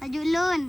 Ajulun.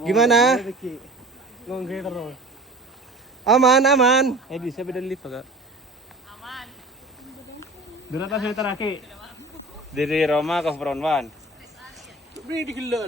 Gimana? Aman, aman. Bisa beda lift agak. Dura tas meter aki. Dari Roma ke Fronwan.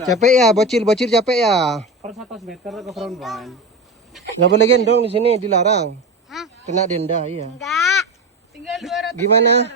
Capek ya, bocil-bocil capek ya. Per 100 meter ke front van. Nggak boleh gendong di sini, dilarang. Hah? Kena denda, iya. Enggak. Gimana?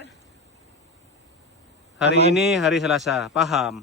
Hari ini hari Selasa, paham?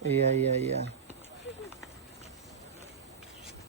Iya, iya, iya.